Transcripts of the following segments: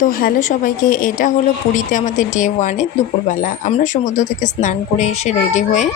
তো হ্যালো সবাইকে, এটা হলো পুরীতে আমাদের ডে 1 দুপুরবেলা। আমরা সমুদ্র থেকে স্নান করে এসে রেডি হয়ে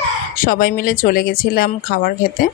সবাই মিলে চলে গেছিলাম খাবার খেতে।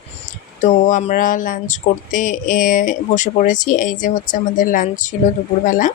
তো আমরা লাঞ্চ করতে বসে পড়েছি। এই যে হচ্ছে আমাদের লাঞ্চ ছিল দুপুরবেলা।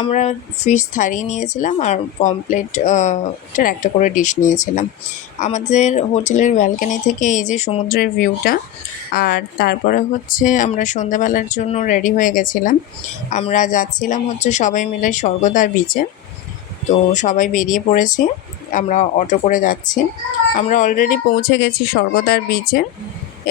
আমরা ফিশ থালি নিয়েছিলাম আর পমপ্লেট টার একটা করে ডিশ নিয়েছিলাম। আমাদের হোটেলের ব্যালকনি থেকে এই যে সমুদ্রের ভিউটা। আর তারপরে হচ্ছে আমরা সন্ধ্যাবেলার জন্য রেডি হয়ে গেছিলাম। আমরা যাচ্ছিলাম হচ্ছে সবাই মিলে স্বর্গদ্বার বিচে। তো সবাই বেরিয়ে পড়েছি, আমরা অটো করে যাচ্ছি। আমরা অলরেডি পৌঁছে গেছি স্বর্গদ্বার বিচে।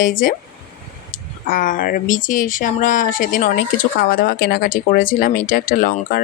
এই যে, আর বিচে এসে আমরা সেদিন অনেক কিছু খাওয়া দাওয়া কেনাকাটি করেছিলাম। এটা একটা লঙ্কার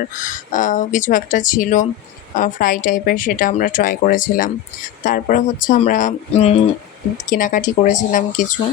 কিছু একটা ছিল ফ্রাই টাইপের, সেটা আমরা ট্রাই করেছিলাম। তারপরে হচ্ছে আমরা কেনাকাটি করেছিলাম কিছু।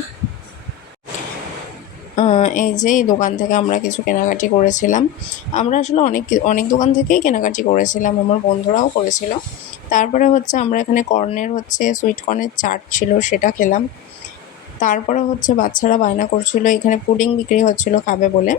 এই যে এই দোকান থেকে আমরা কিছু কেনাকাটি করেছিলাম। আমরা আসলে অনেক দোকান থেকেই কেনাকাটি করেছিলাম, আমার বন্ধুরাও করেছিল। তারপরে হচ্ছে আমরা এখানে কর্নের হচ্ছে সুইট কর্নের চাট ছিল, সেটা খেলাম। তারপরে হচ্ছে বাচ্চারা বায়না করছিল, এখানে পুডিং বিক্রি হচ্ছিল খাবে বলে।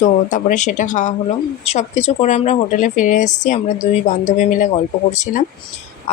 তো তারপরে সেটা খাওয়া হলো। সব কিছু করে আমরা হোটেলে ফিরে এসেছি। আমরা দুই বান্ধবী মিলে গল্প করছিলাম।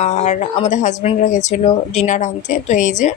আর আমাদের হাজব্যান্ডরা গেছিলো ডিনার আনতে। তো এই যে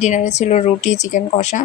ডিনারে ছিল রুটি, চিকেন কষা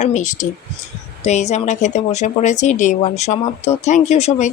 আর মিষ্টি। তো এই যে আমরা খেতে বসে পড়েছি। ডে 1 সমাপ্ত। থ্যাংক ইউ সবাই।